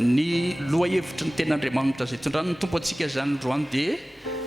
ny lohahevitry ny ten'Andriamanitra izay tondrany ny tompo antsika izany androany dia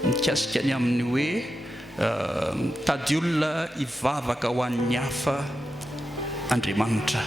mikasika ny amin'ny hoe mitady olona hivavaka ho an'ny hafa Andriamanitra.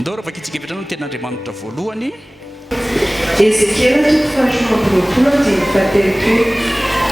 Ndao raha vakitsika evitrano ny ten'Andriamanitra voalohany. Ezekiela 3:20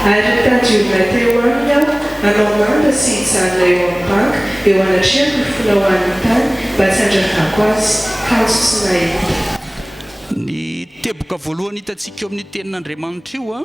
ary mitady olona teo aminy aho hanao manda sy hijanona eo amin'ny banka eo anatrehako ny fola ho an'ny tany mba tsy handravako azy hazo tsy nahita. Ny teboka voalohany hitantsika eo amin'ny tenin'Andriamanitra io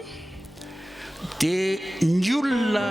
dia ny olona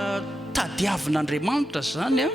tadiavin'Andriamanitra zany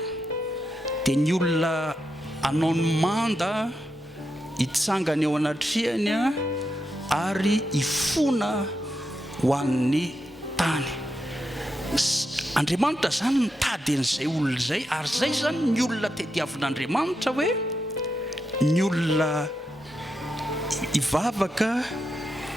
dia ny olona hanao ny manda hitsangana eo anatrehany ary hifona ho an'ny tany. Andriamanitra zany mitady an'izay olona izay, ary zay zany ny olona tadiavin'Andriamanitra hoe ny olona hivavaka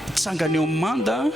hitsangana eo amin'ny manda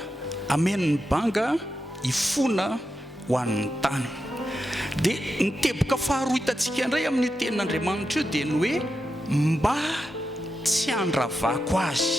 ameny ny banga hifona ho an'ny tany. Dia ny teboka faharoa hitantsika indray amin'ny tenin'Andriamanitra io dia ny hoe mba tsy handravako azy.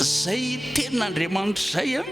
Zay tenin'Andriamanitra zay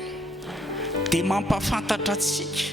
dia mampafantatra atsika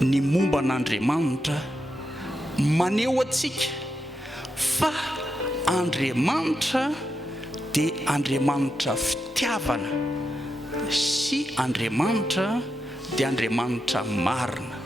ny momba n'Andriamanitra, maneho atsika fa Andriamanitra dia Andriamanitra fitiavana sy Andriamanitra dia Andriamanitra marina.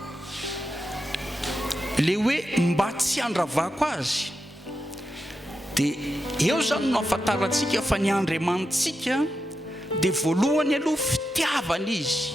Le hoe mba tsy handravako azy dia eo zany no ahafantarantsika fa ny Andriamanitsika dia voalohany aloha fitiavana izy,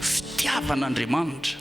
fitiavan'Andriamanitra,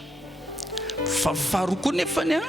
fa faharoa koa nefany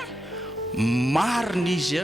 marina izy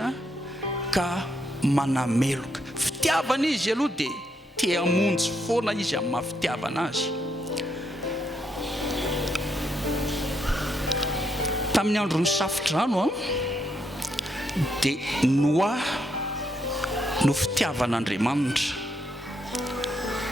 ka manameloka. Fitiavana izy aloha dia te hamonjy foana izy amin'ny mahafitiavana azy. Tamin'ny andron'ny safotrano dia Noa no fitiavan'Andriamanitra.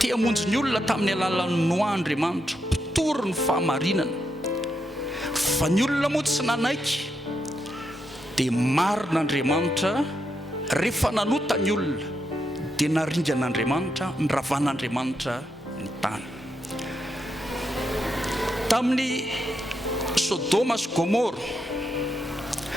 Te hamonjy ny olona tamin'ny alalan'ny Noa Andriamanitra, mpitory ny fahamarinana. Fa ny olona moa tsy nanaiky dia marin'Andriamanitra rehefa nanota ny olona dia naringan'Andriamanitra, niravan'Andriamanitra ny tany. Tamin'ny Sodoma sy Gomora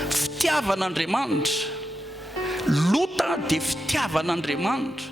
fitiavan'Andriamanitra, Lota dia fitiavan'Andriamanitra,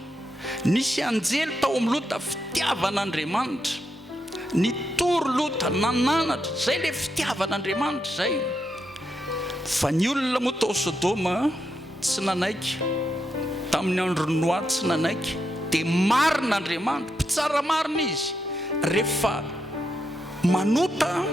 nisy anjely tao amin'ny Lota fitiavan'Andriamanitra, nitory Lota nananatra, zay le fitiavan'Andriamanitra zay. Fa ny olona moa tao Sodoma tsy nanaiky, tamin'ny andron'ny Noa tsy nanaiky, dia marin'Andriamanitra, mpitsara marina izy, rehefa manota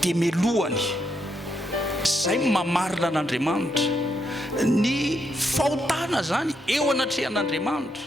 dia melohany. Zay mamarina an'Andriamanitra. Ny fahotana zany eo anatrehan'Andriamanitra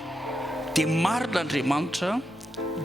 dia marin'Andriamanitra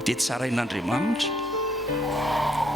dia tsarain'Andriamanitra,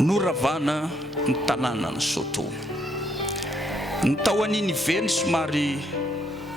noravana ny tanànan'ny Sodoma. Ny tao an'Ninive ny somary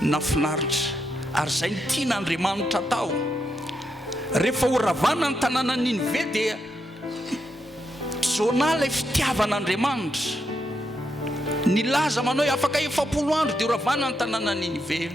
nafinaritra, ary zay ny tian'Andriamanitra tao. Rehefa ho ravana ny tanànan'ny Ninive dia Jona ilay fitiavan'Andriamanitra nilaza manao hoe afaka 70 andro dia ravana ny tanànan'ny Ninive.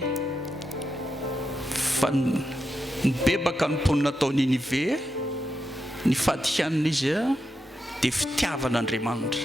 Fa nibebaka ny mponina tao Ninive, ny fadikanina izy dia fitiavan'Andriamanitra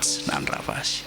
tsy nandrava azy.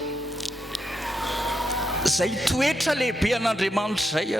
Zay toetra lehibe an'Andriamanitra zay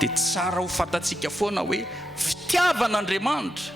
dia tsara ho fantatsika foana hoe fitiavan'Andriamanitra,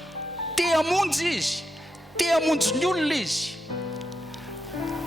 te hamonjy izy, te hamonjy ny olona izy.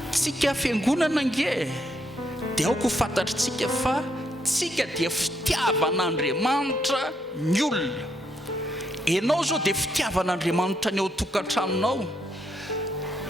Tsika fiangonana nge dia aoko ho fantatritsika fa tsika dia fitiavan'Andriamanitra ny olona. Ianao zao dia fitiavan'Andriamanitra ny ao tokantranonao,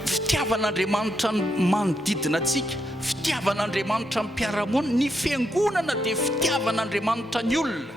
fitiavan'Andriamanitra ny manodidina atsika, fitiavan'Andriamanitra ny mpiara-monina. Ny fiangonana dia fitiavan'Andriamanitra ny olona.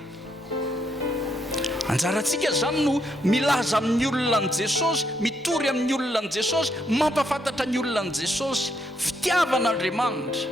Anjarantsika zany no milaza amin'ny olona ny Jesosy, mitory amin'ny olona ny Jesosy, mampafantatra ny olona ny Jesosy, fitiavan'Andriamanitra.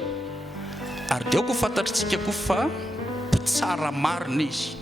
Ary dia aoko fantatritsika koa fa mpitsara marina izy.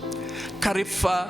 Ka rehefa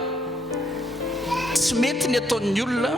tsy mety ny ataon'ny olona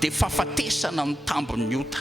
dia fahafatesana ny tambon'ny ota.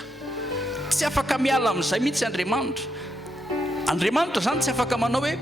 Tsy afaka miala amin'izay mihitsy Andriamanitra. Andriamanitra zany tsy afaka manao hoe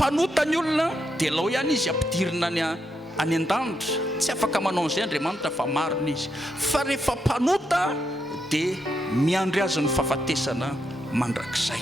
mpanota ny olona dia lao ihany izy ampidirina any an-danitra. Tsy afaka manao an'izay Andriamanitra fa marina izy. Fa rehefa mpanota dia miandry azy ny fahafatesana mandrakizay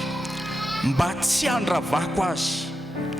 mba tsy handravako azy.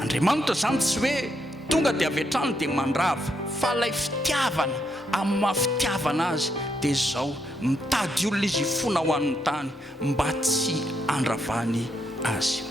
Andriamanitra zany tsy hoe tonga dia avy hatrany dia mandrava, fa ilay fitiavana, amin'ny mahafitiavana azy dia izao mitady olona izy hifona ho an'ny tany mba tsy handravany azy.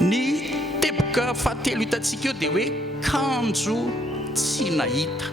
Ny teboka fahatelo hitantsika eo dia hoe kanjo tsy nahita.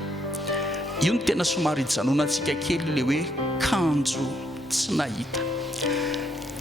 Io no tena somary hijanonantsika kely ilay hoe kanjo tsy nahita.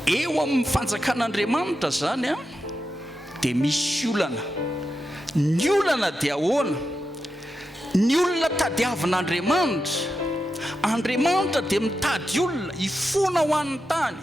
Eo amin'ny fanjakan'Andriamanitra zany dia misy olana. Ny olana dia ahoana? Ny olona tadiavin'Andriamanitra. Andriamanitra dia mitady olona hifona ho an'ny tany.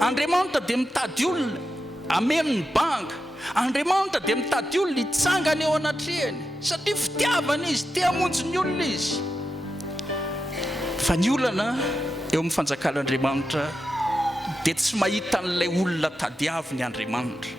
Andriamanitra dia mitady olona ameno ny banga. Andriamanitra dia mitady olona hitsangana eo anatrehany satria fitiavana izy, te hamonjy ny olona izy. Fa ny olana eo amin'ny fanjakan'Andriamanitra dia tsy mahita an'ilay olona tadiaviny Andriamanitra.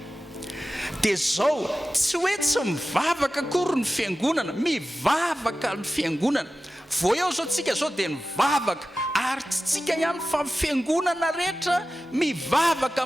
Dia izao tsy hoe tsy mivavaka akory ny fiangonana, mivavaka ny fiangonana. Vao eo zao tsika zao dia mivavaka, ary tsy tsika ihany fa fiangonana rehetra mivavaka.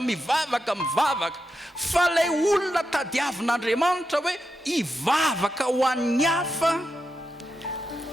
Fa ilay olona tadiavin'Andriamanitra hoe hivavaka ho an'ny hafa,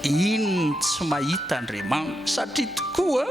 iny tsy mahita Andriamanitra. Satria tokoa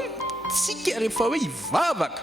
tsika rehefa hoe hivavaka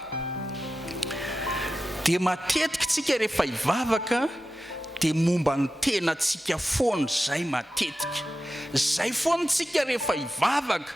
dia matetika tsika rehefa hivavaka dia momba ny tenantsika foana zay matetika. Zay foana tsika rehefa hivavaka.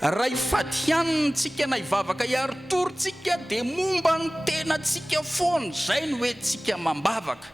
Raha hifady ihany tsika na hivavaka hiaritorytsika dia momba ny tenantsika foana zay no hoe tsika mambavaka.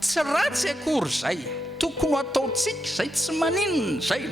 Tsy ratsy akory zay, tokony ataontsika zay, tsy maninona zay.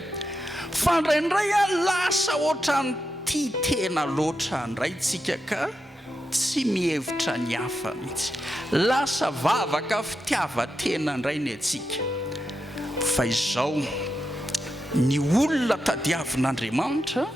Fa indraindray lasa ohatran'ny tia tena loatra indray tsika ka tsy mihevitra ny hafa mihitsy. Lasa vavaka fitiava-tena indray ny atsika. Fa izao ny olona tadiavin'Andriamanitra,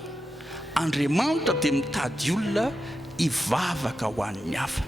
Andriamanitra dia mitady olona hivavaka ho an'ny hafa.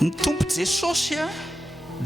Ny Tompo Jesosy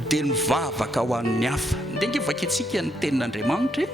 dia nivavaka ho an'ny hafa. Ndengy vakintsika ny tenin'Andriamanitra.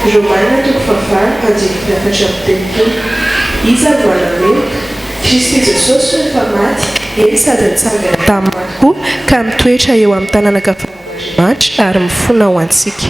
Romaina 5:7-8. Iza no anameloka Kristy Jesosy rehefa maty, eny sady nitsangana tamin'ny maty ka mitoetra eo amin'ny tanàna ankavan'Andriamanitra ary mifona ho antsika.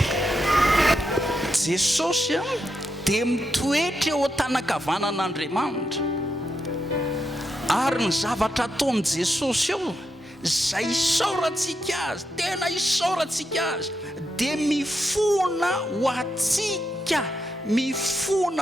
Jesosy dia mitoetra eo an-tanakavanan'Andriamanitra, ary ny zavatra ataon'i Jesosy eo zay isaorantsika azy, tena isaorantsika azy, dia mifona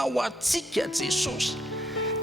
ho antsika Jesosy.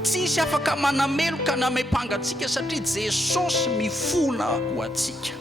Tsisy afaka manameloka na maipangatsika satria Jesosy mifona ho antsika.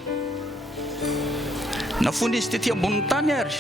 Nafona izy tetỳ ambonin'ny tany ary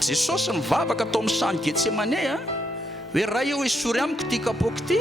Jesosy mivavaka tao amin'ny sany Getsemane hoe raha eo isory amiko ty kapoaka ty,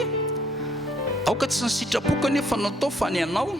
aoka tsy nisitrapoka nefa natao fa ny anao.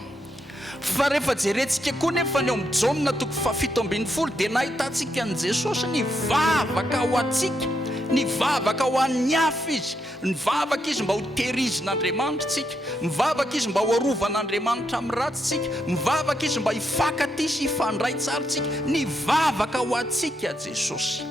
Fa rehefa jerentsika koa nefa ny eo amin'ny Jaona 7:20 dia nahitantsika an' Jesosy nivavaka ho antsika, nivavaka ho an'ny hafa izy, nivavaka izy mba ho tehirizon'Andriamanitra tsika, mivavaka izy mba ho arovan'Andriamanitra amin'ny ratsy tsika, mivavaka izy mba hifankaty sy hifandray tsara tsika, nivavaka ho antsika Jesosy.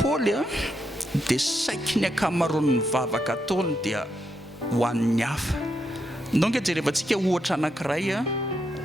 Paoly dia saiky ny ankamaroan'ny mivavaka ataony dia ho an'ny hafa. Donc jerevantsika ohatra anankiray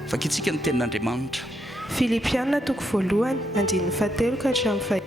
vakintsika ny tenin'Andriamanitra. Filipiana 1:7-5.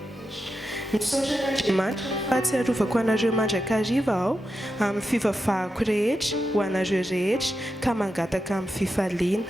Misaotra an'Andriamanitra fa tsy arovako anareo mandrakariva aho amin'ny fivavahako rehetra ho anareo rehetra ka mangataka amin'ny fifaliana.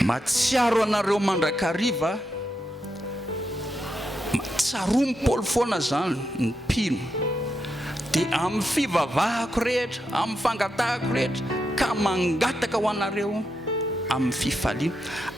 Matsiaro anareo mandrakariva, tsaromy Paoly foana zany ny mpino, dia amin'ny fivavahako rehetra, amin'ny fangatahako rehetra ka mangataka ho anareo amin'ny fifaliana.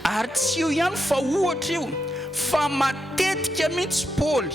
Ary tsy io ihany fa ohatra io, fa matetika mihitsy Paoly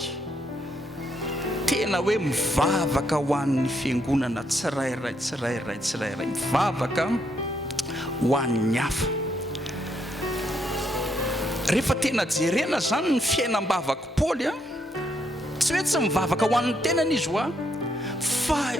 tena hoe mivavaka ho an'ny fiangonana tsirairay, mivavaka ho an'ny hafa. Rehefa tena jerena zany ny fiainam-bavaka Paoly tsy hoe tsy mivavaka ho an'ny tenany izy hoa, fa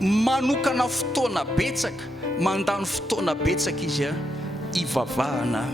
manokana fotoana betsaka, mandany fotoana betsaka izy ivavahana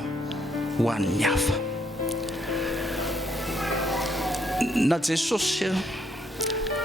ho an'ny hafa. Na Jesosy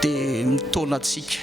dia mitona antsika,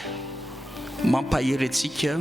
mampahery antsika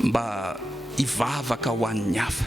mba hivavaka ho an'ny hafa.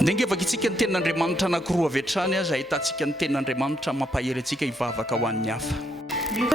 Ndengevaka itsika ny ten'Andriamanitra anankiroa avy hatrany aza ahitantsika ny ten'Andriamanitra mampahery antsika hivavaka ho an'ny hafa.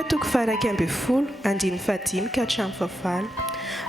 Toko faraka ambin'ny folo andiny fahadimy ka hatramin'ny fahavalo.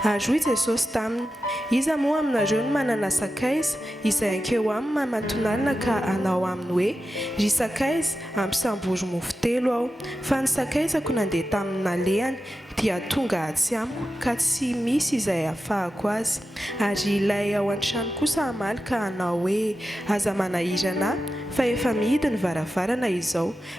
Ary hoy Jesosy taminy, iza moa aminareo no manana sakaiza izay ankeo aminy mamantonalina ka anao aminy hoe, ry sakaiza ampisambory mofo 3 aho, fa ny sakaizako nandeha tamin'ny nalehany dia tonga atsy amiko ka tsy misy izay ahafahako azy. Ary ilay ao an-trano kosa hamaly ka anao hoe, aza manahirana fa efa mihidy ny varavarana izao,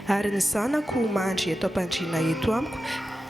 ary ny zanako mandry eto am-pandriana eto amiko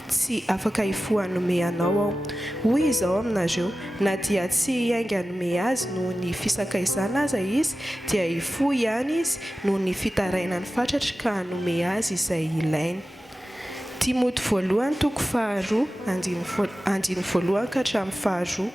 tsy afaka hifoha hanome anao aho. Hoy izao aminareo, na dia tsy hiainga hanome azy noho ny fisakaizana aza izy, dia hifoha ihany izy noho ny fitarainany fatratra ka hanome azy izay ilainy. Timoty 1:2-2 ka hatramin'ny 2.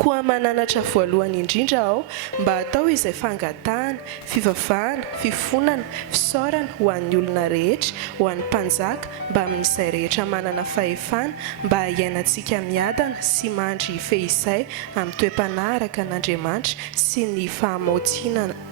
Koa mananatra voalohany indrindra aho mba atao izay fangatahana, fivavahana, fifonana, fisaorana ho an'ny olona rehetra, ho an'ny mpanjaka, mba amin'izay rehetra manana fahefana, mba hiainantsika miadana sy mandry feizay amin'ny toe-panaraka an'Andriamanitra sy ny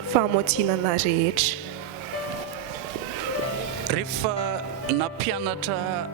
fahamotinana rehetra. Rehefa nampianatra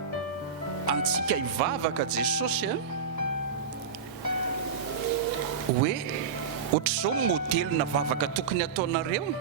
antsika hivavaka Jesosy hoe ohatr'izao modelina vavaka tokony ataonareo,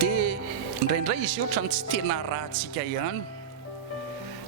dia indraindray izy ohatrany tsy tena rahantsika ihany,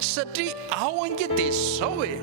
satria ao ange dia izao hoe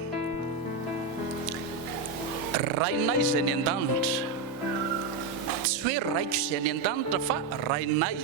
rainay izay ny an-danitra, tsy hoe raiko izay ny an-danitra fa rainay.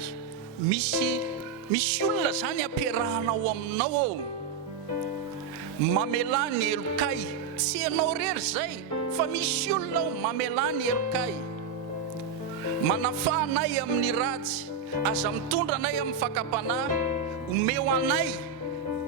Misy olona zany ampiarahanao aminao ao, mamela ny elokay, tsy anao rery zay fa misy olona ao mamela ny elokay, manafahanay amin'ny ratsy, aza mitondra anay amin'ny fakapanahy, omeo anay.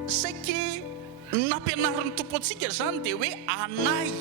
Saiky nampianarin'ny tompo antsika zany dia hoe anay,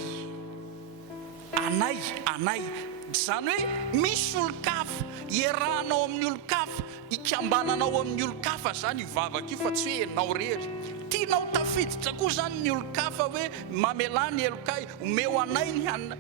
zany hoe misy olo-kafa iarahanao amin'ny olo-kafa, ikambananao amin'ny olo-kafa zany ivavaka io, fa tsy hoe enao rery. Tianao tafiditra koa zany ny olo-kafa hoe mamela ny elokay, omeo anay ny hanina,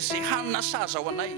zay hanina saza ao anay.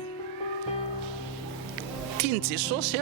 Tiany Jesosy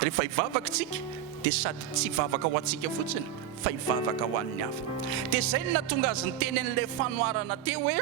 rehefa hivavaka tsika dia sady tsy hivavaka ho antsika fotsiny fa hivavaka ho an'ny hafa. Dia zay no nahatonga azy ny teny an'ilay fanoharana teo hoe,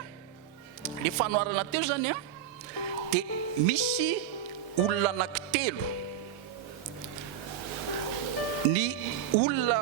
le fanoharana teo zany dia misy olona anankitelo. Ny olona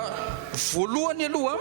voalohany aloha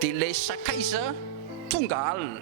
dia ilay sakaiza tonga alina,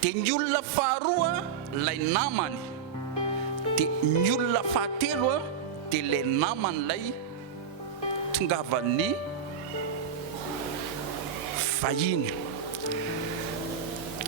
dia ny olona faharoa ilay namany, dia ny olona fahatelo dia ilay namany ilay tongavan'ny vahiny.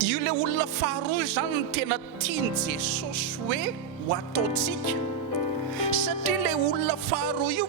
Io ilay olona faharoa zany ny tena tiany Jesosy hoe ho ataontsika, satria ilay olona faharoa io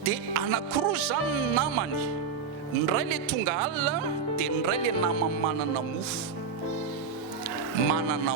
dia anankiroa zany ny namany, ny ray ilay tonga alina dia ny ray ilay namany manana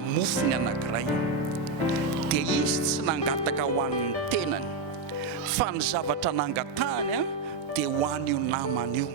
mofo ny anankiray. Dia izy tsy nangataka ho an'ny tenany, fa ny zavatra nangatahany dia ho an'io namany io,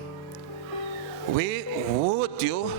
hoe dio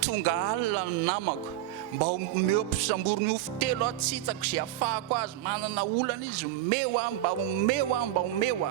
tonga alina ny namako, mba omeo mpisambory mofo 3 tsy hitsako izay ahafahako azy, manana olana izy, mba omeo.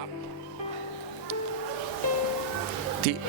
Dia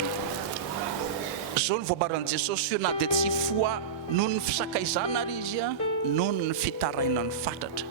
zao ny voabaran'i Jesosy io, na dia tsy foa noho ny fisakaizana ary izy noho ny fitarainany fatratra.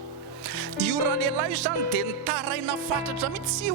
Io raha lehilahy io zany dia nitaraina fatratra mihitsy,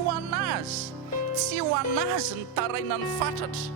tsy ho anazy nitarainany fatratra.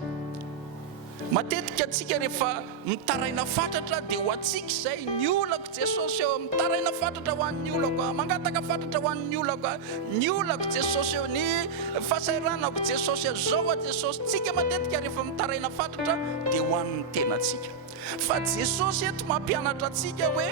Matetika atsika rehefa mitaraina fatratra dia ho atsika izay ny olako Jesosy eo, mitaraina fatratra ho an'ny olako, mangataka fatratra ho an'ny olako, ny olako Jesosy eo, ny fahasairanako Jesosy eo, zao a Jesosy. Tsika matetika rehefa mitaraina fatratra dia ho an'ny tenatsika, fa Jesosy eto mampianatra atsika hoe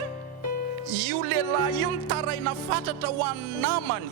io lehilahy io mitaraina fatratra ho an'ny namany,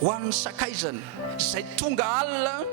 ho an'ny sakaizany, izay tonga alina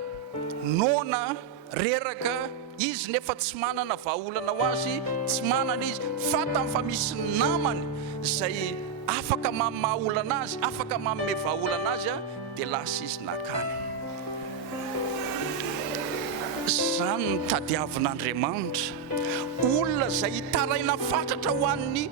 nona reraka izy nefa tsy manana vahaolana ho azy, tsy manana izy, fatany fa misy namany zay afaka mamahaolana azy, afaka manome vahaolana azy dia lasa izy nakany. Zany ny tadiavin'Andriamanitra, olona zay hitaraina fatratra ho an'ny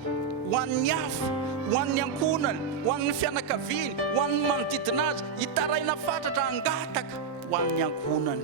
hafa, ho an'ny ankonany, ho an'ny fianakaviany, ho an'ny manodidina azy, hitaraina fatratra angataka ho an'ny ankonany.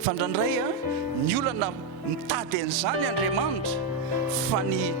Fa ndraindray ny olana mitady an'izany Andriamanitra, fa ny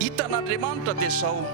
hitan'Andriamanitra dia zao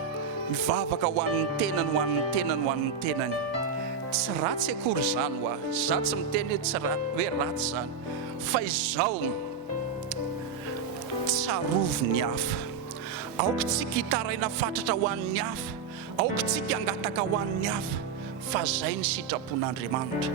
mivavaka ho an'ny tenany, ho an'ny tenany, ho an'ny tenany. Tsy ratsy akory zany ho ahy, za tsy miteny hoe ratsy zany, fa izao tsarovo ny hafa. Aoka tsika hitaraina fatratra ho an'ny hafa, aoka tsika angataka ho an'ny hafa, fa zay ny sitrapon'Andriamanitra.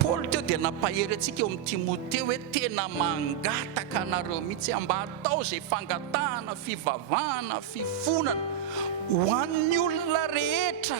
Paoly teo dia nampahery antsika eo amin'ny Timoteo hoe tena mangataka anareo mihitsy mba hatao zay fangatahana, fivavahana, fifonana ho an'ny olona rehetra,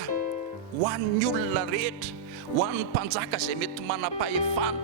ho an'ny olona rehetra, ho an'ny mpanjaka zay mety manam-pahefana.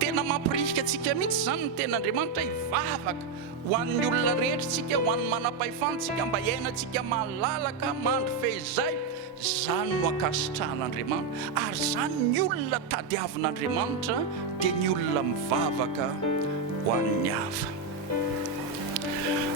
Tena mampirihika antsika mihitsy zany ny ten'Andriamanitra hivavaka ho an'ny olona rehetra tsika, ho an'ny manam-pahefana tsika, mba hiainantsika malalaka, mandry fehizay. Zany no ankasitrahan'Andriamanitra, ary zany ny olona tadiavin'Andriamanitra dia ny olona mivavaka ho an'ny hafa.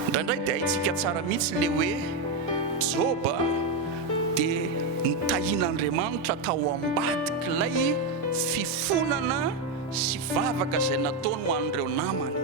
Indraindray dia haitsika tsara mihitsy le hoe Joba dia nitahian'Andriamanitra tao ambadiky ilay fifonana sy vavaka izay nataony ho an'ireo namany.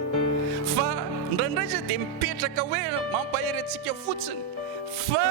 Fa ndraindray izay dia mipetraka hoe mampahery antsika fotsiny, fa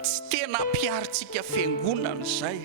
tsy tena ampiarintsika fiangonana zay,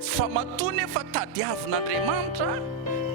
fa matoa nefa tadiavin'Andriamanitra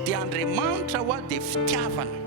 dia Andriamanitra ho ahy dia fitiavana.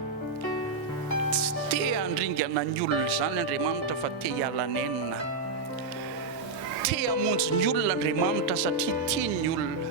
Tsy te handringana ny olona zany Andriamanitra, fa te hiala nenina, te hamonjy ny olona Andriamanitra satria tia ny olona.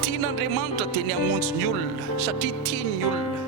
Tian'Andriamanitra dia ny hamonjy ny olona satria tia ny olona.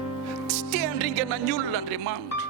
Tsy te handringana ny olona Andriamanitra,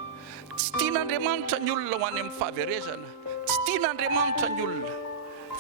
tsy tian'Andriamanitra ny olona ho any amin'ny fahaverezana, tsy tian'Andriamanitra ny olona,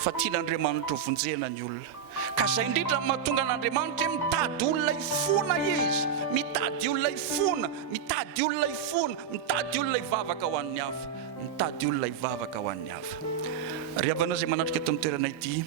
fa tian'Andriamanitra ho vonjena ny olona. Ka zay indrindra mahatonga an'Andriamanitra hoe mitady olona ifona izy, mitady olona ifona, mitady olona ifona, mitady olona hivavaka ho an'ny hafa, mitady olona hivavaka ho an'ny hafa. Ry havana zay manatrika eto amin'ny toerana ity,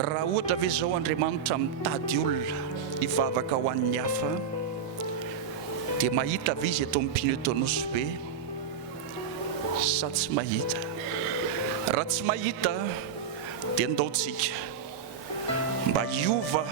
raha ohatra ve zao Andriamanitra mitady olona hivavaka ho an'ny hafa, dia mahita ve izy eto amin'ny mpinotonosy be sa tsy mahita? Raha tsy mahita dia ndaotsika mba hiova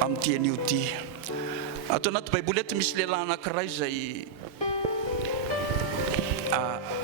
amin'ity anio ty. Ato anaty baiboly eto misy lehilahy anankiray izay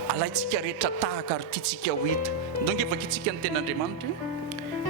alaitsika rehetra tahaka ary tiatsika ho hita. Ndongevaka itsika ny ten'Andriamanitra.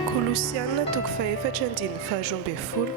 Kolosianina toko faefatra andiny faharoa ambin'ny folo.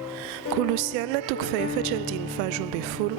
Kolosianina toko faefatra andiny faharoa ambin'ny folo.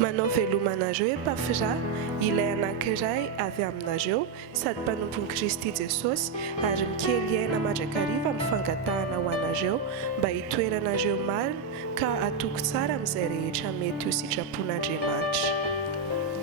Manao velomanareo Epafra, ilay anankiray avy aminareo sady mpanompon'i Kristy Jesosy, ary mikely aina mandrakariva mifangatahana ho anareo mba hitoeranareo marina ka atoko tsara amin'izay rehetra mety ho sitrapon'Andriamanitra.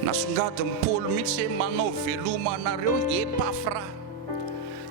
Nasongadin'i Paoly mihitsy hoe manao velomanareo Epafra.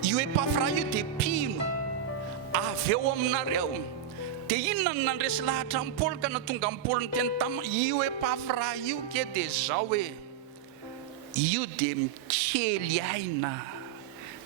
Io Epafra io dia mpino avy eo aminareo. Dia inona no nandresy lahatra amin'ny Paoly ka natonga amin'ny Paoly ny teny taminy io Epafra io ke dia zao hoe io dia mikely aina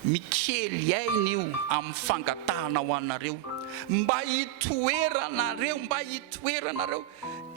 io amin'ny fangatahana ho anareo, mba hitoeranareo.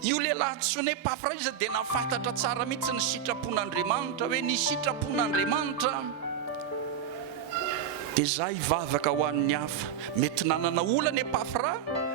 Io lehilahy antsoina Epafra izy dia nafantatra tsara mihitsy ny sitrapon'Andriamanitra, hoe ny sitrapon'Andriamanitra dia za hivavaka ho an'ny hafa. Mety nanana olana Epafra,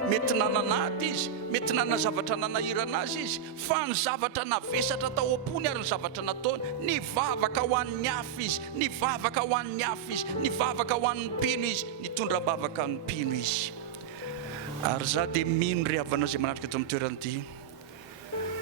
mety nanana ady izy, mety nanana zavatra nanahirana azy izy, fa ny zavatra navesatra tao am-pony ary ny zavatra nataony, nivavaka ho an'ny hafa izy, nivavaka ho an'ny hafa izy, nivavaka ho an'ny mpino izy, nitondra-bavaka ny mpino izy. Ary za dia mino ry havana zay manatrika eto amin'ny toerana ity,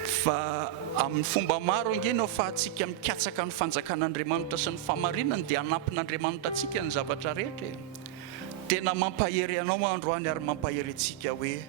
fa amin'ny fomba maro angeny ao fahatsika mikatsaka ny fanjakan'Andriamanitra sy ny famarinany dia anampin'Andriamanitra atsika ny zavatra rehetra. Tena mampahery anao androany ary mampahery antsika hoe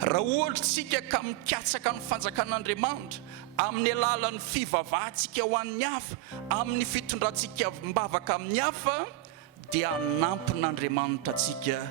raha ohatra tsika ka mikatsaka ny fanjakan'Andriamanitra amin'ny alalan'ny fivavahantsika ho an'ny hafa, amin'ny fitondrantsika mbavaka amin'ny hafa, dia anampin'Andriamanitra atsika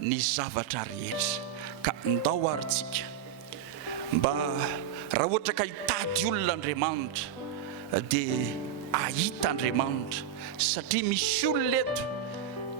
ny zavatra rehetra. Ka ndao arytsika mba raha ohatra ka hitady olona Andriamanitra dia ahita Andriamanitra, satria misy olona eto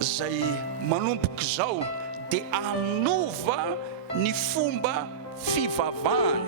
izay manomboka izao dia anova ny fomba fivavahany.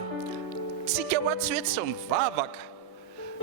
Tsika ho tsy hoe tsy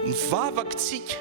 mivavaka tsika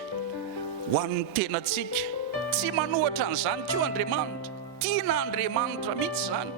ho an'ny tenantsika, tsy manohatra an'izany koa Andriamanitra. Tiana Andriamanitra mihitsy zany,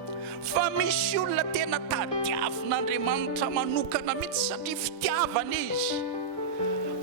fa misy olona tena tadiavin'Andriamanitra manokana mihitsy satria fitiavana izy.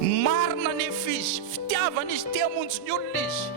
Marina nefa izy, fitiavana izy, tia hamonjy ny olona izy,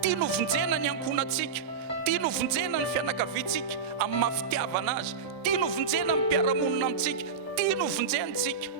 tia novonjena ny ankonantsika, tia novonjena ny fianakaviantsika amin'ny mafitiavana azy, tia novonjena ny mpiaramonina amintsika, tia novonjentsika.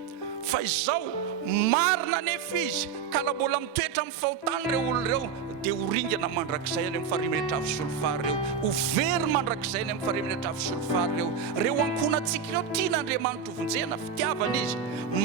Fa izao marina nefa izy, ka la mbola mitoetra amin'ny fahotany ireo olona ireo, dia ho ringana mandrakizay any amin'ny farimin'ny trafo solofary ireo, ho very mandrakizay any amin'ny farimin'ny trafo solofary ireo ankonantsika ireo. Tiana Andriamanitra hovonjena, fitiavana izy,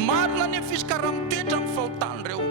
marina nefa izy ka raha mitoetra amin'ny fahotany ireo,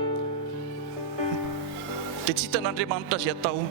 dia tsy hitan'Andriamanitra azy atao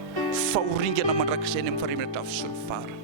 fa ho ringana mandrakizay any amin'ny farimin'ny trafo solofary.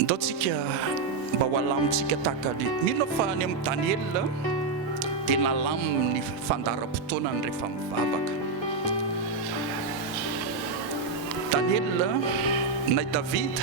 Ndaotsika mba ho alamintsika tahaka ny mino fa ny amin'ny Daniel dia nalamin'ny fandaharam-potoanany rehefa mivavaka. Daniel na Davida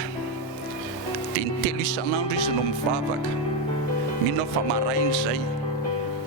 dia intelo isan'andro izy no mivavaka. Mino fa maraina zay,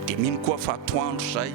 dia mino koa fa atoandro zay,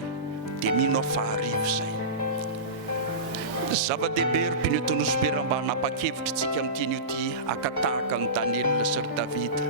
dia mino fa hariva zay. Zava-dehibe ry mpino eto nosy be raha mba hanapa-kevitra tsika amin'ity n'ioty akatahaka ny Daniel sy ry Davida.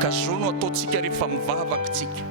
Ka zao no ataontsika rehefa mivavaka tsika.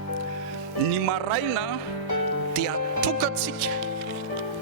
Ny maraina dia atokantsika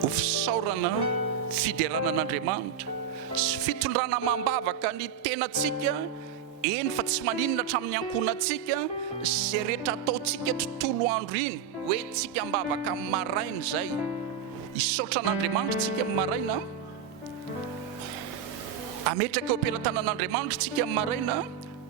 ho fisaorana fiderana an'Andriamanitra sy fitondrana mambavaka ny tenantsika. Eny fa tsy maninona hatramin'ny ankonantsika zay rehetra ataontsika tontolo andro iny, hoe tsika mbavaka amin'ny maraina zay, hisaotra an'Andriamanitra tsika amin'ny maraina, ametraka eo am-pelantanan'Andriamanitra tsika amin'ny maraina,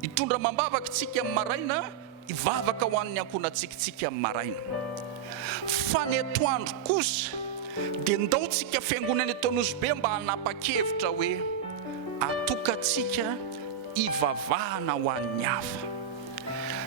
hitondra mambavaka tsika amin'ny maraina, hivavaka ho an'ny ankonantsika tsika amin'ny maraina. Fa ny atoandro kosa dia ndao tsika fiangonana eto Nosy-be mba hanapa-kevitra hoe atokantsika hivavahana ho an'ny hafa.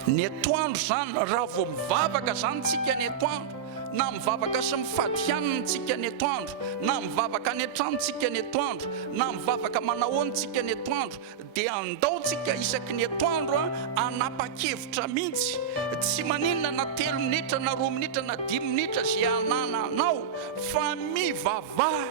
Ny atoandro zany raha vao mivavaka zany tsika ny atoandro, na mivavaka sy mifady hanina tsika ny atoandro, na mivavaka ny an-trano tsika ny atoandro, na mivavaka manahoana tsika ny atoandro, dia andao tsika isaky ny atoandro hanapa-kevitra mihitsy. Tsy maninona na 3 minitra na 2 minitra na 5 minitra zay anananao, fa mivavaha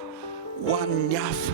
ho an'ny hafa,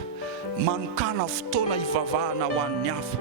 manokana fotoana hivavahana ho an'ny hafa.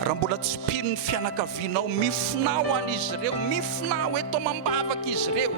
Raha mbola tsy pino ny fianakavianao, mifina ho an'izy ireo, mifina ho eto mambavaka izy ireo.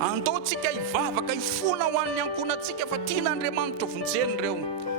Andao tsika hivavaka, hifona ho an'ny ankonantsika, fa tian'Andriamanitra vonjeny ireo.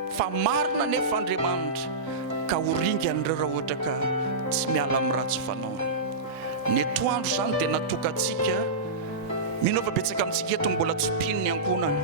Fa marina nefa Andriamanitra ka ho ringan'ireo raha ohatra ka tsy miala amin'ny ratsy fanaona. Ny atoandro zany dia natokantsika, mino fa betsaka amintsika eto mbola tsy pino ny ankonany.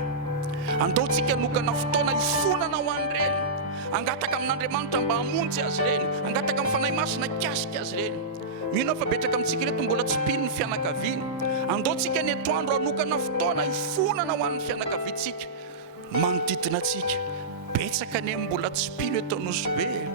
Andao tsika nokana fotoana hifonana ho an'ireny, angataka amin'Andriamanitra mba hamonjy azy ireny, angataka amin'ny fanahy masina kasika azy ireny. Mino fa betraka amintsika reto mbola tsy pino ny fianakaviany. Andao tsika ny atoandro hanokana fotoana hifonana ho an'ny fianakaviantsika. Manodidina atsika betsaka ne mbola tsy pino eto Nosy-be.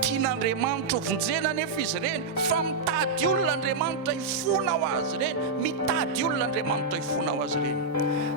Tian'Andriamanitra vonjena nefa izy ireny, fa mitady olona Andriamanitra hifona ho azy ireny, mitady olona Andriamanitra hifona ho azy ireny.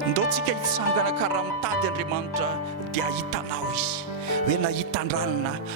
Ndao tsika hitsangana karaha mitady Andriamanitra dia hitanao izy, hoe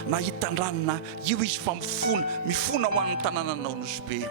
nahitandranina io izy fa mifona ho an'ny tanànanao Nosy-be.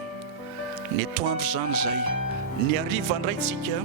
Ny atoandro zany zay, ny hariva indray tsika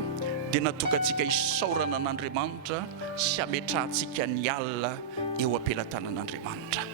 dia natokantsika hisaorana an'Andriamanitra sy hametrahantsika ny alina eo am-pelantanan'Andriamanitra.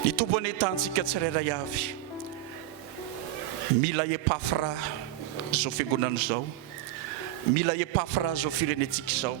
Ny tompo anentantsika tsirairay avy, mila Epafra zao fiangonana zao, mila Epafra zao firenentsika zao,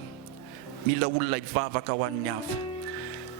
mila olona hivavaka ho an'ny hafa.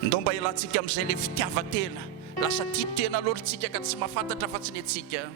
Ndao mba hialantsika amin'izay le fitiavatena, lasa tia tena loatritsika ka tsy mahafantatra fa tsy ny atsika,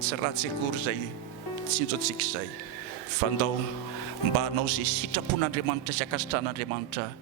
tsy ratsy akory zay tsinjo atsika izay. Fa ndao mba hanao zay sitrapon'Andriamanitra sy akasitran'Andriamanitra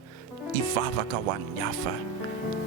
hivavaka ho an'ny hafa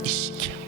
isika.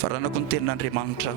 Faranako ny tenin'Andriamanitra,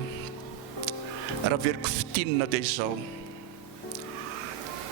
raha veriko fitinina dia izao.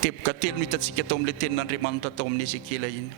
Teboka 3 no hitatsika tao amin'ilay tenin'Andriamanitra tao amin'ny Ezekela iny.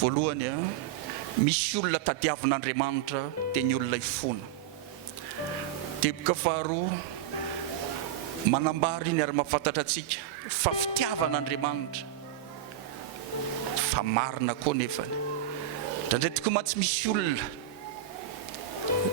voalohany a misy olona tadiavin'Andriamanitra dia ny olona ifona. Teboka faharoa manambara iny ary mahafantatra antsika fa fitiavan'Andriamanitra fa marina koa nefany. Ndraindray tokoa mantsy misy olona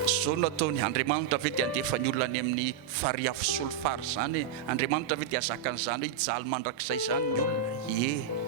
zao nataony Andriamanitra ve dia andefa ny olona any amin'ny fariafo solofary zany, Andriamanitra ve dia azaka an'izany hoe hijaly mandrakizay zany ny olona.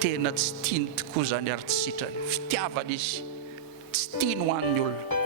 Tena tsy tiany tokoa zany ary tsy sitrany. Fitiavana izy, tsy tiany ho an'ny olona,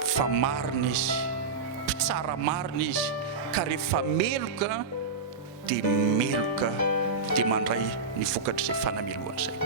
fa marina izy, mpitsara marina izy, ka rehefa meloka dia mandray ny vokatra izay fanamelohana izay.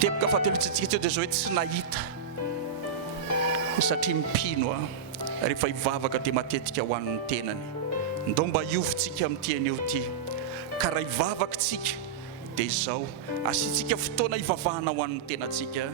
Teboka fahatelontsika teo dia zao hoe tsy nahita, satria mipino rehefa hivavaka dia matetika ho an'ny tenany. Ndao mba hiovitsika amin'ity anio ity, ka raha hivavaka tsika dia izao asiantsika fotoana hivavahana ho an'ny tenantsika,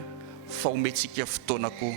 fa omentsika fotoana koa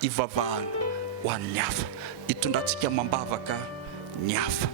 hivavahana ho an'ny hafa, hitondrantsika mambavaka ny hafa.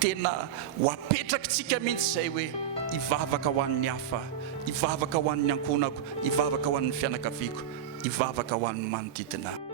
Tena ho apetrakitsika mihitsy izay hoe hivavaka ho an'ny hafa, hivavaka ho an'ny ankonako, hivavaka ho an'ny fianakaviako, hivavaka ho an'ny manodidina.